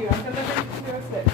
you. I'm delivering to 206.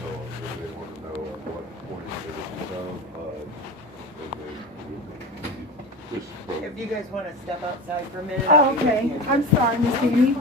So if they want to know at what point it is done, and then just from. If you guys want to step outside for a minute. Oh, okay. I'm sorry, Miss Amy.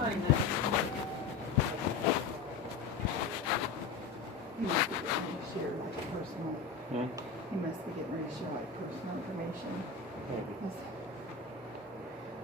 He must be getting ready to share like personal information.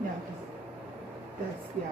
Yeah,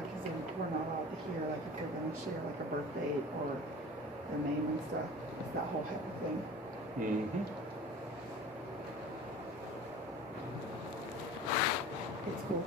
because we're not allowed to hear like if they're going to share like a birth date or their name and stuff. It's that whole type of thing. Mm-hmm. It's cool.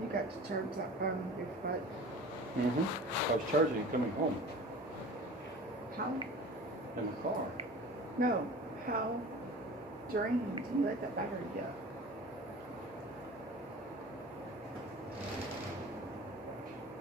You got to charge that phone with your foot. Mm-hmm. I was charging it coming home How? in the car. No. How drained do you let that battery go?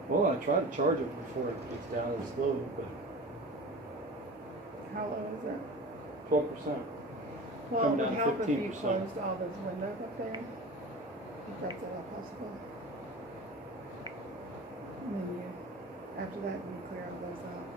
Well, I try to charge it before it gets down as low, but How low is it? 12%. Well, Come it would down help if you 15%. closed all those windows up there. If that's at all possible. And then you, after that, you clear all those out.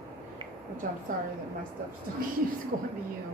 Which I'm sorry that my stuff still keeps going to you.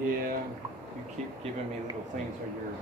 Yeah, you keep giving me little things on your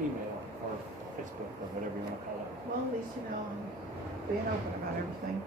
email or Facebook or whatever you want to call it. Well, at least you know I'm being open about everything.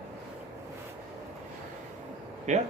Yeah?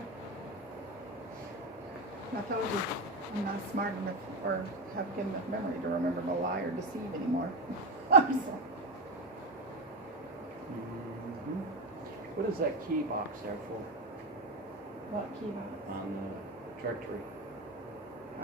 I told you, I'm not smart enough or have good enough memory to remember to lie or deceive anymore. I'm sorry. Mm-hmm. What is that key box there for What key box? on the directory?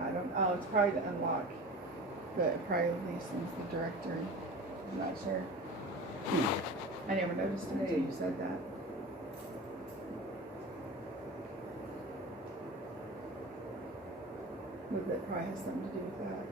I don't, oh, it's probably to unlock, but it probably listens the directory. I'm not sure. I never noticed it until you said that. But that probably has something to do with that.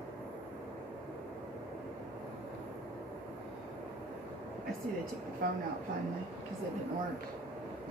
I see they took the phone out finally because it didn't work.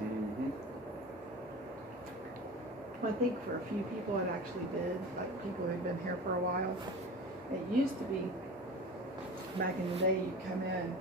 Mm-hmm. I think for a few people it actually did, like people who'd been here for a while. It used to be, back in the day, you'd come in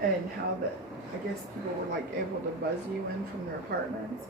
and how the, I guess people were like able to buzz you in from their apartments,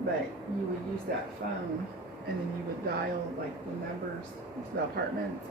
but you would use that phone and then you would dial like the numbers to the apartments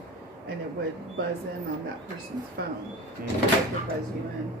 and it would buzz in on that person's phone. Mm-hmm. It would buzz you in.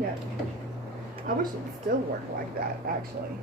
Yeah. I wish it still worked like that, actually.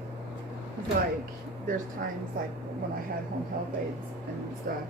It's like, there's times like when I had home health aides and stuff,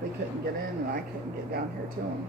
they couldn't get in and I couldn't get down here to them.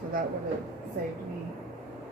So that would have saved me,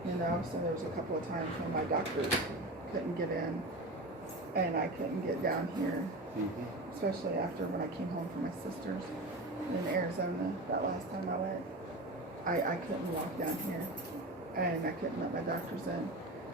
you know. So there was a couple of times when my doctors couldn't get in and I couldn't get down here, Mm-hmm. especially after when I came home from my sister's in Arizona that last time I went. I couldn't walk down here and I couldn't let my doctors in.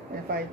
And if I,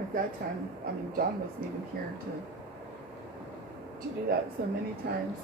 at that time, I mean, John wasn't even here to do that. So many times,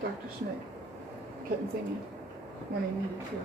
Dr. Schmidt couldn't see me when he needed to.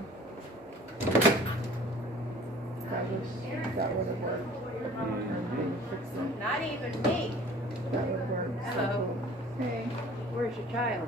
I wish that would have worked. And they fixed it. Not even me. That would have worked. So Hello. cool. Hey. Where's your child?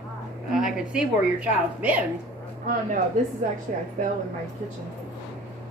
I can see where your child's been. Oh no, this is actually, I fell in my kitchen.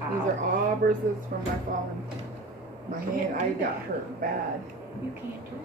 These are all bruises from my falling. My hand, I got hurt bad. You can't do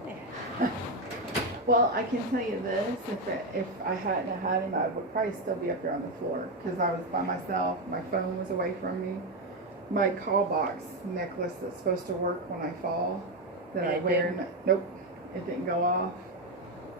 that. Well, I can tell you this, if I hadn't have had him, I would probably still be up there on the floor because I was by myself. My phone was away from me. My call box necklace that's supposed to work when I fall, that And I it wear, didn't? nope, it didn't go off.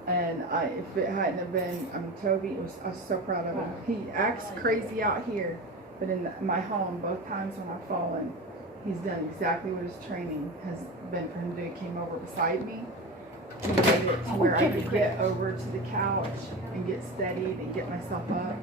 And if it hadn't have been, Toby, I was so proud of him. He acts crazy out here, but in my home, both times when I've fallen, He's done exactly what his training has been for him to do. He came over beside me. He made it to where I could get over to the couch and get steadied and get myself up.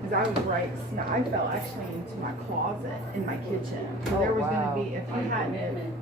Because I was right, I fell actually into my closet in my kitchen. There was going to be, if he hadn't,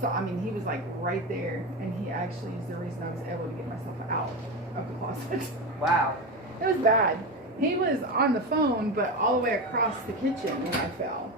so I mean, he was like right there, and he actually is the reason I was able to get myself out of the closet. Wow. It was bad. He was on the phone, but all the way across the kitchen when I fell.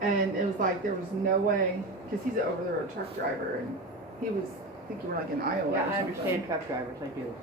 And it was like, there was no way, because he's an over-the-road truck driver, and he was, I think you were like in Iowa Yeah, or I something. understand truck drivers, I do.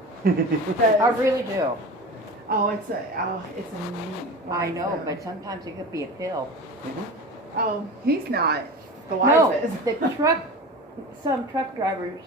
But- I really do. oh, it's a neat one, I know, though. but sometimes it could be a pill. Oh, he's not. The No, life is. some truck drivers,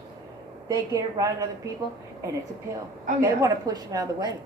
they get around other people and it's a pill. Oh, They yeah. want to push it out of the way.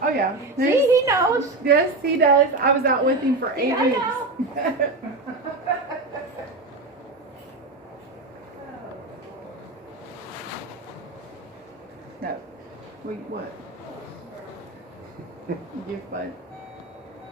Oh, yeah. See, he knows. Yes, he does. I was out with him for 8 Yeah, I weeks. No. What? Gift bud.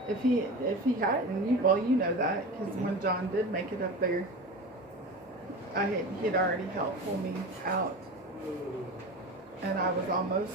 If he hadn't, you know that, because when John did make it up there, he'd already helped pull me out, and I was almost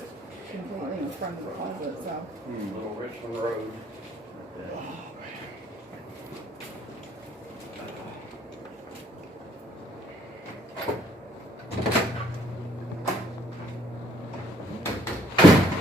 completely in front of the closet. So. Little Richland Road.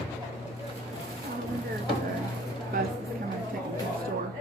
I wonder if the bus is coming to take me to the store.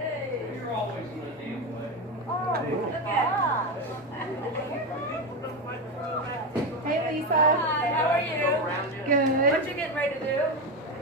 Hey, Lisa. Hi, how are you? Good. What you getting ready to do?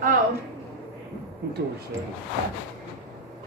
Oh, Door shut.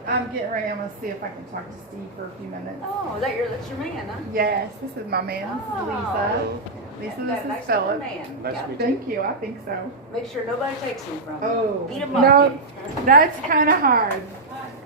I'm getting ready. I'm gonna see if I can talk to Steve for a few minutes. Oh, that's your man, huh? Yes, this is my man. This is Lisa. Lisa, That this nice is little Philip. man. Nice Yeah. to meet Thank you. I think so. Make sure nobody takes him from you. Oh, Beat him no, up. that's kind of hard.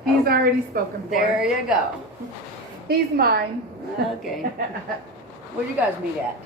He's already spoken for. There you go. He's mine. Okay. Where'd you guys meet at?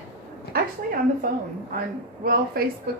Actually, on the phone, on Facebook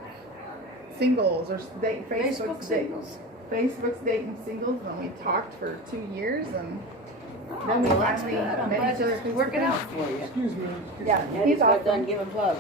singles or Facebook singles. Facebook's dating singles, and we talked for 2 years, and Oh, then we well, that's finally good. I'm met glad each other. it's face to working out face. for you. Excuse me. Yeah, Eddie's he's got done awesome. giving plugs.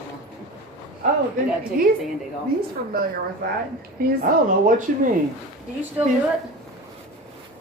Oh, You then gotta take the he's Band-Aid off. he's familiar with that. He's I don't know what you mean. Do you still do it?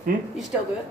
Hmm? You still do it?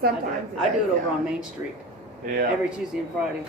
sometimes I do it does, over yeah. on Main Street Yeah. every Tuesday and Friday.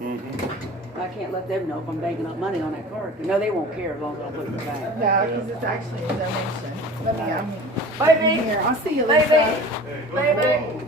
Mm-hmm. I can't let them know if I'm banking up money on that card. No, they won't care as long as I put it in the bank. No, because it's actually a donation. Let me. I mean, Baby, here. I'll see you, baby, Lisa. baby.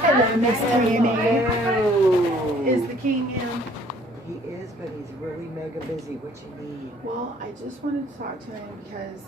Hello, Miss Annie. Hello. Is the king in? He is, but he's really mega busy. What you need? Well, I just wanted to talk to him because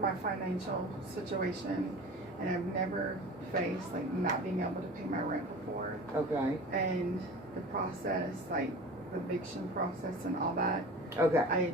my financial situation, and I've never faced like not being able to pay my rent before, Okay. and the process, like the eviction process and all that. Okay. I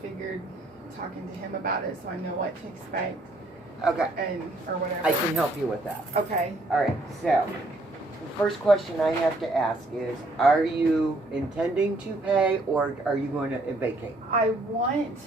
figured talking to him about it so I know what to expect Okay. and or whatever. I can help you with that. Okay. All right. So, the first question I have to ask is: are you intending to pay, or are you going to vacate? I want.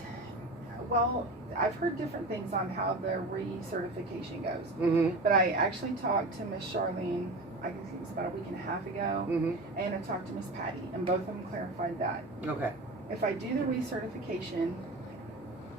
Well, I've heard different things on how the recertification goes. Mm-hmm. But I actually talked to Miss Charlene, I guess it was about a week and a half ago, Mm-hmm. and I talked to Miss Patty, and both of them clarified that. Okay. If I do the recertification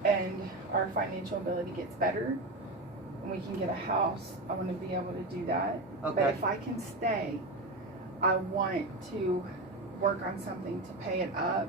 and our financial ability gets better, and we can get a house, I want to be able to do that. But Okay. if I can stay, I want to work on something to pay it up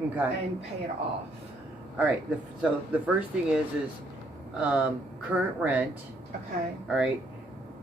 Okay. and pay it off. All right. So the first thing is current rent. Okay. All right.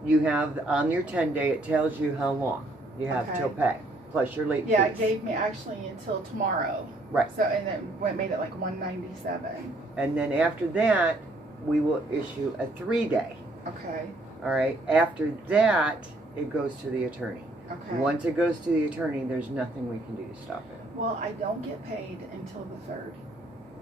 You have on your 10-day. It tells you how long you have Okay. till pay, plus your late Yeah, it fees. gave me actually until tomorrow. Right. So, and it made it like 197. And then after that, we will issue a 3-day. Okay. All right. After that, it goes to the attorney. Okay. Once it goes to the attorney, there's nothing we can do to stop it. Well, I don't get paid until the 3rd.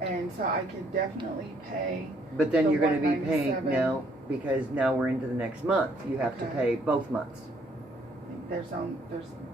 And so I could definitely pay. But then The you're going to be paying 197. now because now we're into the next month. You have to Okay. pay both months. There's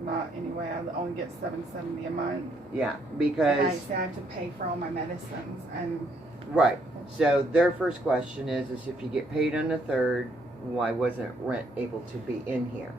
not any way. I only get $770 a month. Yeah, And I because say I have to pay for all my medicines. And right. So their first question is if you get paid on the 3rd, why wasn't rent able to be in here?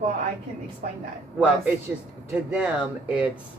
Well, I can explain that. Well, That's- it's just, to them, it's,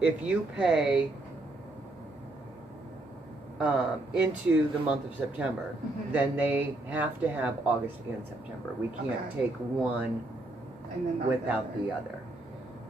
if you pay into the month of September, Mhm. then they have to have August and September. We can't Okay. take one and then not without other. the other.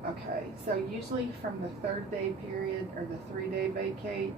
Okay, so usually from the 3rd-day period or the 3-day vacate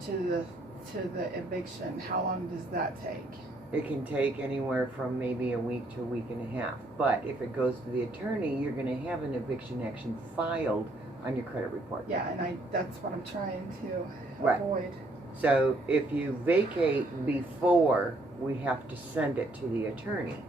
to the eviction, how long does that take? It can take anywhere from maybe a week to a week and a half. But if it goes to the attorney, you're gonna have an eviction action filed on your credit report. Yeah, and that's what I'm trying to Right. avoid. So if you vacate before we have to send it to the attorney,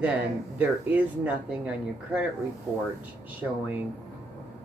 then there is nothing on your credit report showing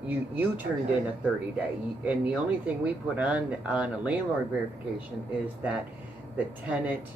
you turned in a 30-day. And the only thing we put on a landlord verification is that the tenant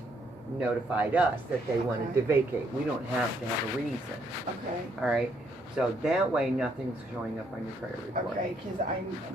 notified us that they wanted to vacate. We don't have to have a reason, Okay. all right? So that way, nothing's showing up on your credit report. Okay, because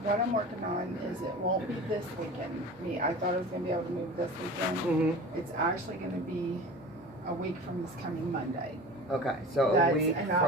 what I'm working on is it won't be this weekend. I thought I was gonna be able to move this weekend. Mm-hmm. It's actually gonna be a week from this coming Monday. Okay, so a That's- week and I'll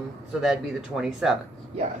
from, so that'd be the 27th. Yes,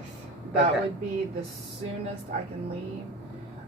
that Okay. would be the soonest I can leave.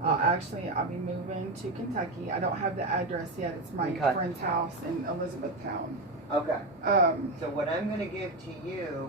I'll be moving to Kentucky. I don't have the address yet. It's my Okay. friend's house in Elizabethtown. Okay. Um, So what I'm gonna give to you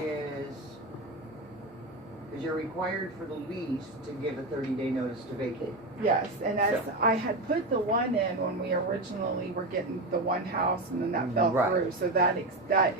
is you're required for the lease to give a 30-day notice to vacate. yes, and as So- I had put the one in when we originally were getting the one house, and then that fell Right. through, so that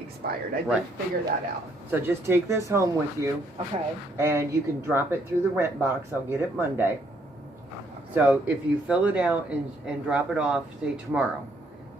expired. I Right. did figure that out. So just take this home with you, Okay. and you can drop it through the rent box. I'll get it Monday. So if you fill it out and drop it off, say tomorrow,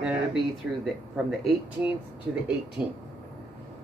then it'll Okay. be from the 18th to the 18th.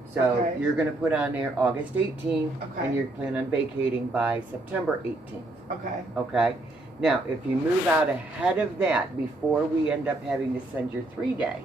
So Okay. you're gonna put on there August 18th, Okay. and you're planning on vacating by September 18th. Okay. Okay? Now, if you move out ahead of that, before we end up having to send your 3-day,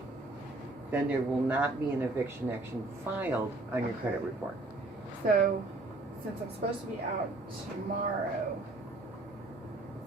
then there will not be an eviction action filed on your credit report. So, since I'm supposed to be out tomorrow,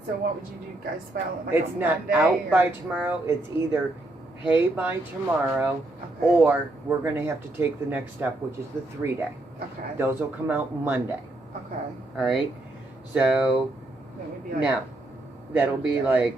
so what would you do, guys? File it like It's on not Monday, out by or- tomorrow, it's either pay by tomorrow, Okay. or we're gonna have to take the next step, which is the 3-day. Okay. Those will come out Monday, Okay. alright? So, That would be like. now, that'll be like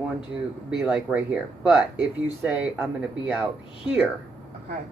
be like right here. But if you say, I'm gonna be out here, Okay.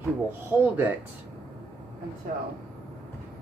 he will hold it, Until.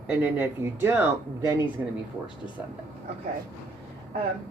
and then if you don't, then he's gonna be forced to send it. Okay.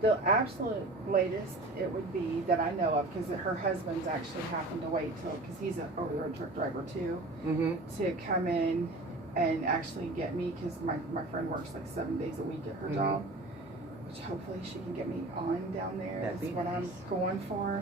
The absolute latest it would be that I know of, because her husband's actually happened to wait till, because he's an over-the-road truck driver too, Mm-hmm. to come in and actually get me, because my friend works like 7 days a week at her Mhm. job, which hopefully she can get me on down there. That'd That's be what I'm nice. going for.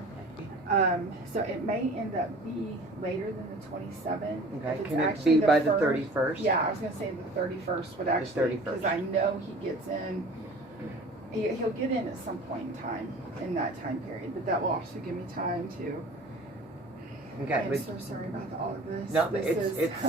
So it may end up be later than the 27th. Okay, If it's can it actually be by the first- 31st? Yeah, I was gonna say the 31st would actually, because 31st. I know he gets in, he'll get in at some point in time, in that time period, but that will also give me time to, Okay, I'm but so sorry about all of this. no, This it's, is- it's,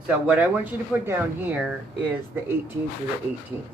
so what I want you to put down here is the 18th to the 18th.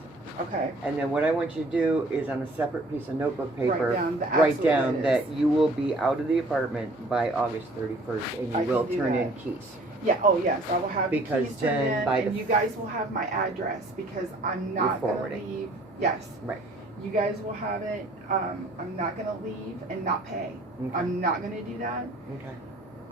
Okay, And then what I want you to do is on a separate piece of notebook paper, down the write absolute down latest. that you will be out of the apartment by August 31st, and I you can will do turn that. in keys. yeah, oh yes, I will have the Because keys turned then in, by and the- you guys will have my address, because I'm not gonna forwarding. leave, yes. Right. You guys will have it, I'm not gonna leave and not pay. Okay. I'm not gonna do that. Okay.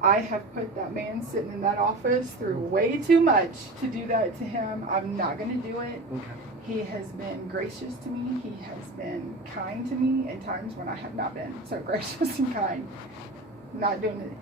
I have put that man sitting in that office through way too much to do that to him. I'm not gonna do it. Okay. He has been gracious to me. He has been kind to me in times when I have not been so gracious and kind. Not doing it.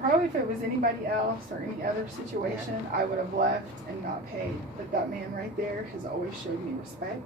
Probably if it was anybody else or any other situation, I would have left and not paid. But that man right there has always showed me respect.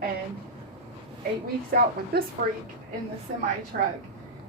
And 8 weeks out with this freak in the semi truck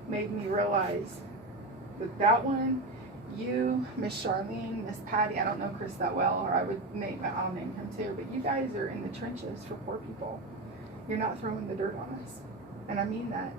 made me realize that one, you, Miss Charlene, Miss Patty, I don't know Chris that well, or I'll name him too, but you guys are in the trenches for poor people. You're not throwing the dirt on us. And I mean that.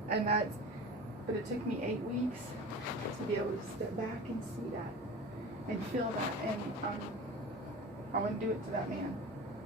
But it took me 8 weeks to be able to step back and see that and feel that. And I wouldn't do it to that man.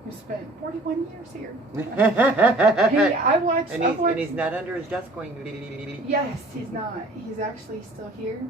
who spent 41 years here. and, I watched. he's not under his desk going. Yes, he's not. He's actually still here,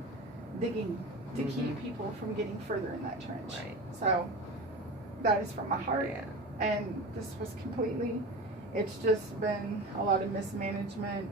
digging to Mhm. keep people from getting further in that trench. Right. So that is from my heart. Yeah. And this was completely. It's just been a lot of mismanagement,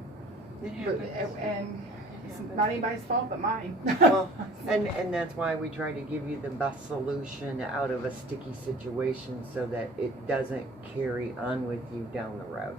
and it's not anybody's fault but mine. Well, and that's why we try to give you the best solution out of a sticky situation so that it doesn't carry on with you down the road.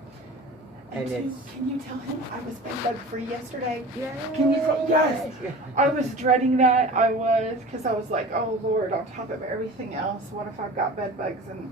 And it's Can you tell him I was bed bug free yesterday? yeah. Can you tell? Yes. I was dreading that. I was, because I was like, oh Lord, on top of everything else, what if I've got bed bugs and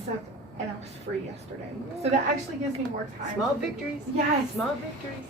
stuff? And I was free yesterday. So that actually gives me more time. Small to- victories. Yes. Small victories.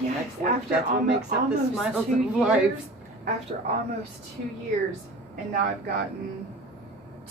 Yes. That's what makes up the almost smiles 2 of life. years, after almost 2 years, and now I've gotten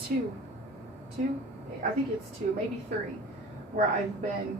two, I think it's 2, maybe 3, where I've been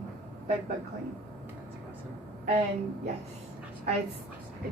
bed bug clean. That's awesome. And yes,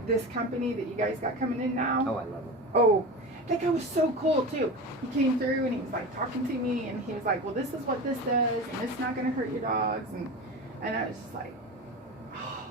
this company that you guys got coming in now. Oh, I love them. Oh, that guy was so cool too. He came through and he was like talking to me, and he was like, well, this is what this does, and it's not going to hurt your dogs. And I was just like, oh,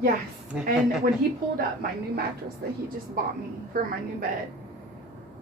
yes. And when he pulled up my new mattress that he just bought me for my new bed,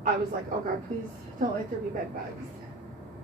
I was like, oh God, please don't let there be bed bugs.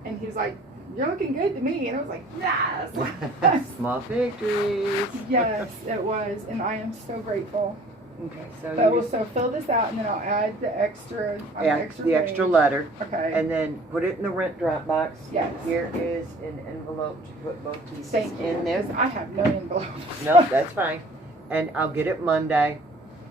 And he was like, you're looking good to me. And I was like, yes. Small victories. Yes, it was. And I am so grateful. Okay, so So, you just so fill this out, and then I'll add the extra. On add the extra page. letter, Okay. and then put it in the rent drop box. Yes. Here is an envelope to put both pieces Thank you. in there. 'Cause I have no envelopes. No, that's fine. And I'll get it Monday.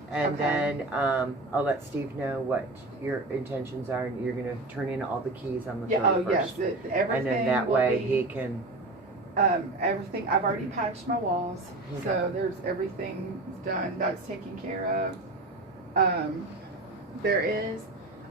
And Okay. then I'll let Steve know what your intentions are, and you're gonna turn in all the keys on the 31st. Yeah. Oh yes. Everything. And then that will way be, he can. Everything. I've already patched my walls, Okay. so there's everything done. That's taken care of.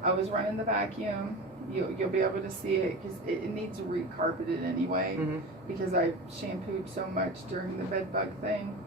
I was running the vacuum. You'll be able to see it because it needs recarpeted anyway. Mhm. Because I shampooed so much during the bed bug thing.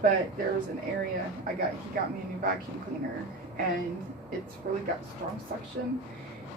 But there was an area he got me a new vacuum cleaner, and it's really got strong suction,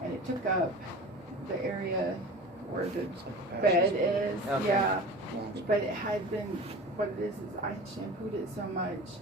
and it took up the area where the bed is. Okay. Yeah. But it had been, what it is I shampooed it so much,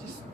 just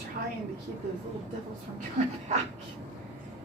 trying to keep those little devils from coming back.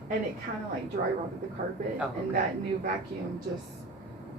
And it kind of like dry rotted the carpet, Oh, okay. and that new vacuum just,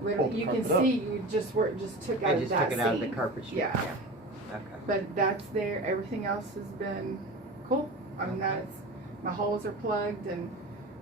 Pulled literally, the you can carpet up. see you just where it just took out I of just that took it out of the seam. carpet sheet. Yeah. Okay. But that's there. Everything else has been cool. I mean, my holes are plugged, and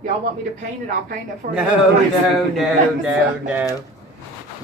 y'all want me to paint it? I'll paint it for you. No.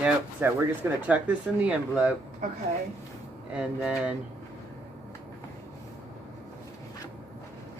Nope. So we're just gonna tuck this in the envelope, Okay. and then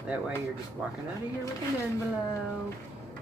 that way you're just walking out of here with an envelope.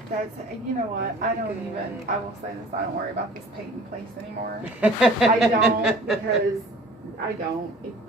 That's, you know what? I don't Good. even, I will say this, I don't worry about this painting place anymore. I don't, because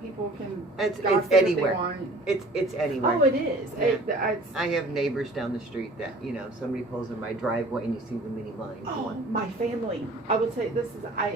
people can It's gossip if they anywhere. want. It's anywhere. Oh, it is. Yeah. I have neighbors down the street that, somebody pulls in my driveway and you see the mini line Oh, going. my family. I would say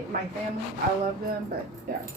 my family. I love them, but yes.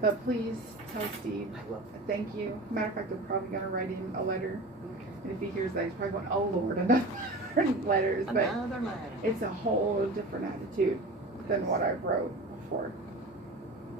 But please tell Steve, I will. thank you. Matter of fact, I'm probably gonna write him a letter. And if he hears that, he's probably going, oh Lord, another letters. But Another letter. it's a whole different attitude than what I wrote before.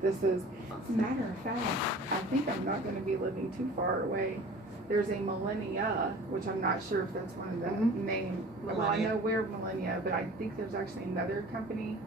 This is, as a matter of fact, I think I'm not going to be living too far away. There's a Millennia, which I'm not sure if that's one of the name. Well, I Millennia. know we're Millennia, but I think there's actually another company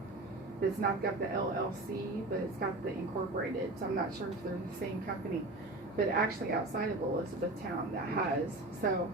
that's not got the LLC, but it's got the incorporated. So I'm not sure if they're the same company. But actually outside of Elizabethtown that has. So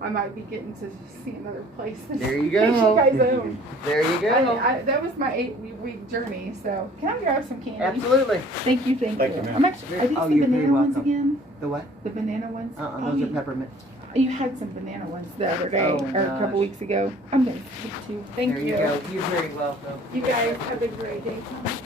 I might be getting to see another place. There you You go. guys own. There you go. That was my 8-week journey. So can I grab some candy? Absolutely. Thank you. Thank you, ma'am. I'm actually. Are these Oh, the you're very banana ones welcome. again? The what? The banana ones. Those are peppermint. You had some banana ones the other day, Oh, or a couple gosh. weeks ago. I'm gonna take 2. Thank There you go. You're very welcome. You guys have a great day.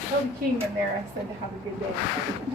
Tell the king in there I said to have a good day.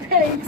Thanks.